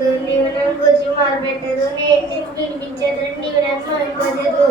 ముందు నీవు నన్ను గురించి మొదలుపెట్టదు, నేను నీకు వినిపించేది నీవు నన్ను మరిపోలేదు.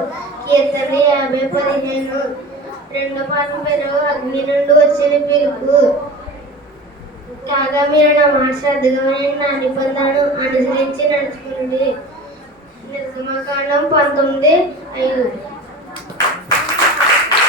కీర్తన 50:15. రెండో పాఠం పేరు అగ్ని నుండి వచ్చిన పిలుపు. కాగా మీరు నా మాట శ్రద్ధగా నా నిబంధనను అనుసరించి నడుచుకుంది. నిర్గమకాండం 19:5.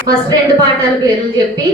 ఫస్ట్ రెండు పాఠాల పేర్లు చెప్పి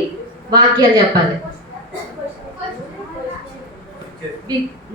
వాక్యాలు చెప్పాలి.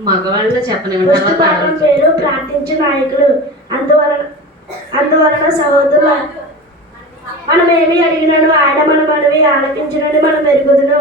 మగవాళ్ళు చెప్పని పేరు ప్రార్థించే నాయకులు. అందువలన సహోదరుల మనం ఏమి అడిగినను ఆయన మన మనవి ఆలకించినని మనం ఎరుగుదును.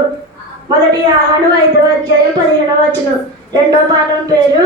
మొదటి యోహాను 5:15. రెండో పాఠం పేరు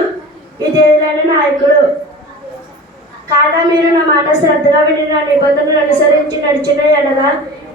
విధేయులైన నాయకుడు. కాగా మీరు నా మాట శ్రద్ధగా విని నా నిబంధనలు అనుసరించి నడిచిన ఎడల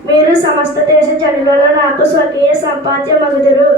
మీరు సమస్త దేశ జనులలో నాకు స్వకీయ సంపాద్యమగుదురు.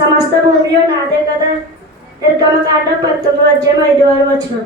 సమస్త భూమి నాదే కదా. నిర్గమకాండం 19:5.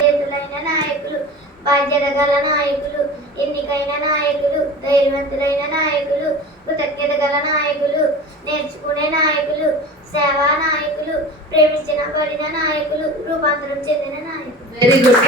చేతులైన నాయకులు, బాధ్యత గల నాయకులు, ఎన్నికైన నాయకులు, ధైర్యవంతులైన నాయకులు, కృతజ్ఞత గల నాయకులు, నేర్చుకునే నాయకులు, సేవా నాయకులు, ప్రేమించబడిన నాయకులు, రూపాంతరం చెందిన నాయకులు. Very good.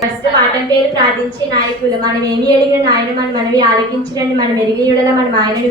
ఫస్ట్ పాఠం పేరు ప్రార్థించే నాయకులు. మనం ఏమి అడిగిన ఆయన మనవి ఆలకించినని మనం ఎరిగినలా మనం ఆయనను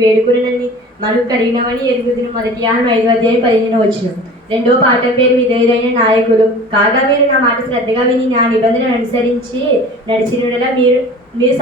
వేడుకునని మనకు కలిగినవని ఎరుగుదును. మొదటి యోహాను 5:15. రెండో పాఠం పేరు విధేయులైన నాయకులు. కాగా మీరు నా మాట శ్రద్ధగా విని నా నిబంధనలు అనుసరించి నడిచినలా మీరు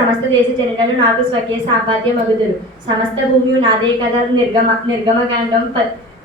సమస్త దేశ జనులను నాకు స్వకీయ సంపాద్యమగుదురు. సమస్త భూమి నాదే కదా. నిర్గమకాండం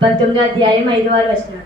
19:5.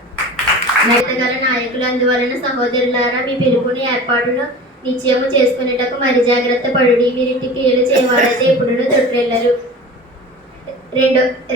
గల నాయకులు. అందువలన సహోదరులారా, మీ పిలుపుని ఏర్పాటును నిశ్చయము చేసుకునేటకు మరి జాగ్రత్త పడుడి. మీరింటి క్రియలు చేయవారైతే ఎప్పుడునూ తొట్టిల్లరు.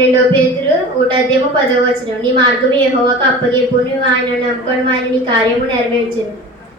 రెండో పేతురు 1:10. నీ మార్గము యెహోవాకు అప్పగింపు, నువ్వు ఆయన నమ్ముకొని ఆయన నీ కార్యము నెరవేర్చును.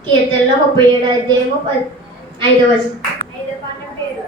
కీర్తనలో 37:5. ఐదో పాఠం పేరు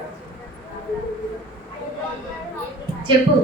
చెప్పు.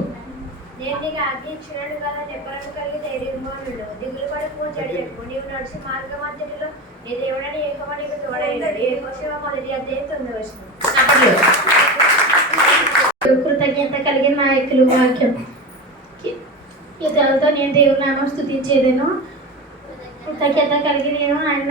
నేను నీకు ఆజ్ఞించినను కదా, నెప్పలను కలిగి ధైర్యంగా ఉండు. దిగులు పడకు, జడియకు. నీవు నడిచి మార్గ మధ్యలో నీ దేవుడని యెహోవా నీకు తోడైనాడు. యెహోషువ 1:9. కృతజ్ఞత కలిగిన నాయకులు. వాక్యం. ఇతరులతో నేను దేవుని నామం స్తుతించేదేను, కృతజ్ఞత కలిగి నేను ఆయన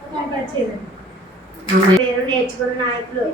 కనపరిచేదేను. పేరు నేర్చుకున్న నాయకులు.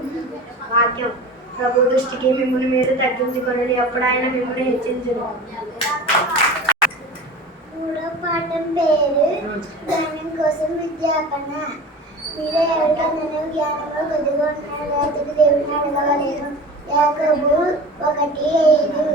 వాక్యం. ప్రభు దృష్టికి మిమ్మల్ని మీరు తగ్గించుకొనండి, అప్పుడు ఆయన మిమ్మల్ని హెచ్చించును. మూడో పాఠం పేరు జ్ఞానం కోసం విజ్ఞాపన. మీరే ఎవరికైనా జ్ఞానంలో కొద్దిగా ఉన్నాడు అతడు దేవుని అడగవలేను. యాకోబు 1:5.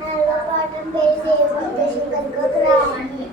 నాలుగో పాఠం పేరు దేవుని ఉద్దేశం కనుక రాని.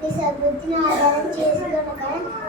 నీ సద్బుద్ధిని ఆధారం చేసి కనుక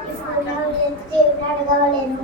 ఇప్పుడు దేవుని అడగవలేను.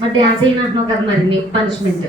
మరి డ్యాన్స్ అయినంటున్నావు కదా, మరి నీ పనిష్మెంట్.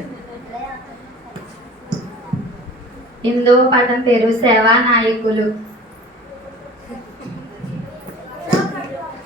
8వ పాఠం పేరు సేవా నాయకులు.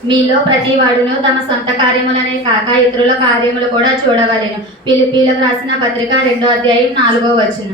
మీలో ప్రతి వాడును తమ సొంత కార్యములనే కాక ఇతరుల కార్యములు కూడా చూడవలెను. ఫిలిప్పీయులకు రాసిన పత్రిక 2:4.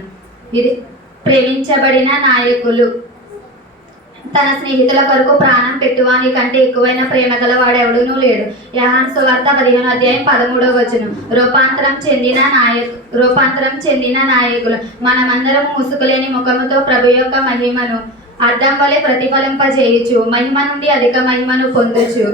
ఇది ప్రేమించబడిన నాయకులు. తన స్నేహితుల కొరకు ప్రాణం పెట్టువాని కంటే ఎక్కువైన ప్రేమ గల వాడెవడూనూ లేడు. యోహాను సువార్త 15:13. రూపాంతరం చెందిన నాయకులు. మనమందరం ముసుగులేని ముఖముతో ప్రభు యొక్క మహిమను అద్దం వలె ప్రతిఫలింపజేయచ్చు, మహిమ నుండి అధిక మహిమను పొందొచ్చు.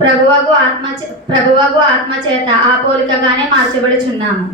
ప్రభువగు ఆత్మ చేత ఆ పోలికగానే మార్చబడుచున్నాము.